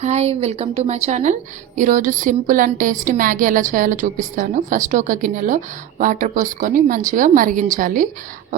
Hi welcome to my channel. ఈరోజు simple and tasty Maggi ఎలా చేయాలో చూపిస్తాను. ఫస్ట్ ఒక గిన్నెలో వాటర్ పోసుకొని మంచిగా మరిగించాలి.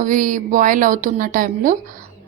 అవి బాయిల్ అవుతున్న టైంలో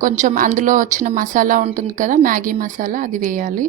కొంచెం అందులో వచ్చిన మసాలా ఉంటుంది కదా, మ్యాగీ మసాలా, అది వేయాలి.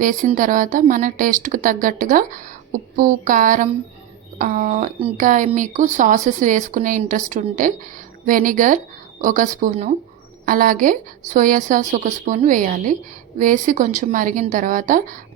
వేసిన తర్వాత మన టేస్ట్కి తగ్గట్టుగా ఉప్పు, కారం, ఇంకా మీకు సాసెస్ వేసుకునే ఇంట్రెస్ట్ ఉంటే వెనిగర్ ఒక స్పూను, అలాగే సోయా సాస్ ఒక స్పూన్ వేయాలి. వేసి కొంచెం మరిగిన తర్వాత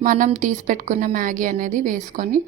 మనం తీసి పెట్టుకున్న మ్యాగీ అనేది వేసుకొని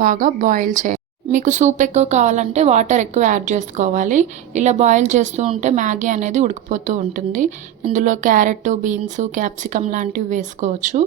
బాగా బాయిల్ చేయాలి. మీకు సూప్ ఎక్కువ కావాలంటే వాటర్ ఎక్కువ యాడ్ చేసుకోవాలి. ఇలా బాయిల్ చేస్తూ ఉంటే మ్యాగీ అనేది ఉడికిపోతూ ఉంటుంది. ఇందులో క్యారెట్, బీన్స్, క్యాప్సికమ్ లాంటివి వేసుకోవచ్చు.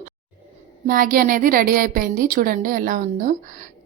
మ్యాగీ అనేది రెడీ అయిపోయింది. చూడండి ఎలా ఉందో.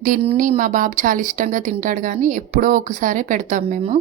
దీన్ని మా బాబు చాలా ఇష్టంగా తింటాడు, కానీ ఎప్పుడో ఒకసారి పెడతాం మేము.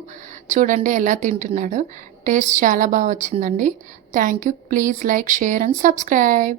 చూడండి ఎలా తింటున్నాడు. టేస్ట్ చాలా బాగా వచ్చిందండి. Thank you. Please like, share and subscribe.